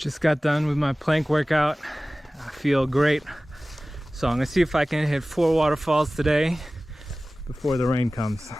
Just got done with my plank workout. I feel great. So I'm gonna see if I can hit 4 waterfalls today before the rain comes.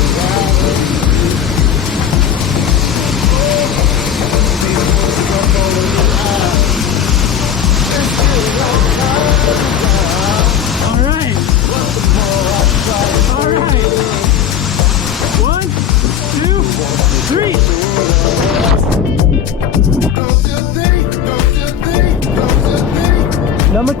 Number 2.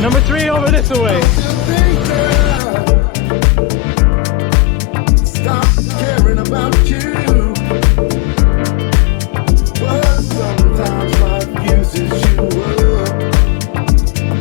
Number 3 over this way. Stop caring about you. But sometimes life uses you up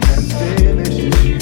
and finishes you.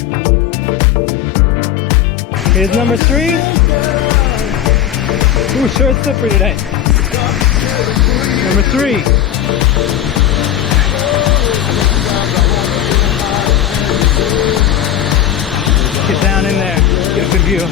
Here's number 3. Ooh, sure it's slippery today. Number 3. Get down in there, get a good view.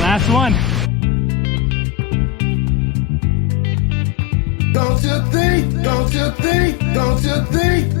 Last one. Don't you think, don't you think, don't you think,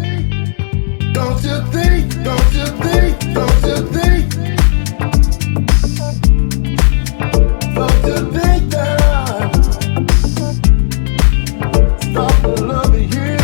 don't you think, don't you think, don't you think, don't you think that I stop loving you?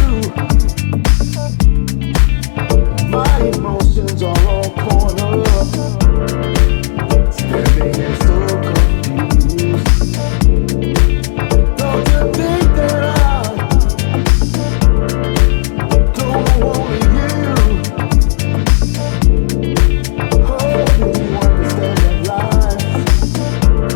My emotions are all torn up, standing here so confused. Don't you think that I don't want you?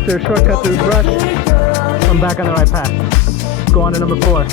After a shortcut through brush, I'm back on the right path. Let's go on to number 4.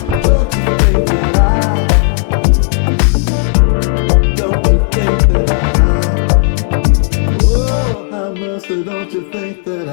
Don't you think that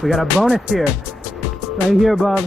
We got a bonus here, right here above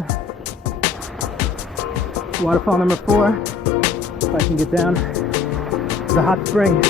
waterfall number 4. If I can get down to the hot spring.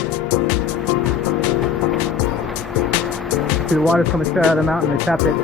See the water's coming straight out of the mountain, they tapped it.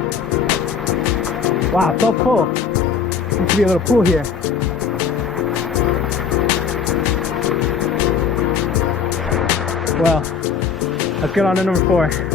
Wow, it's so full. Used to be a little pool here. Well, let's get on to number 4.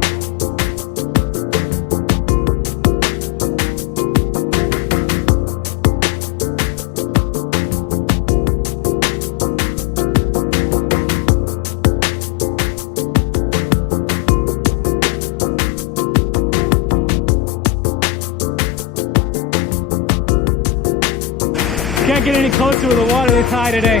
Can't get any closer with the water this high today.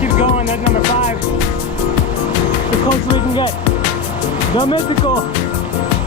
Keep going, that's number 5. The closer we can get. The mythical,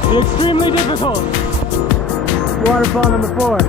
the extremely difficult waterfall number 4.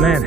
Man,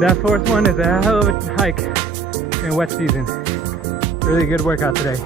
that 4th one is a hell of a hike in wet season. Really good workout today.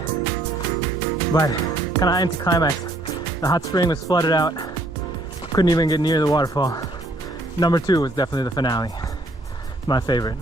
But kind of anticlimax. The hot spring was flooded out. Couldn't even get near the waterfall. Number 2 was definitely the finale. My favorite.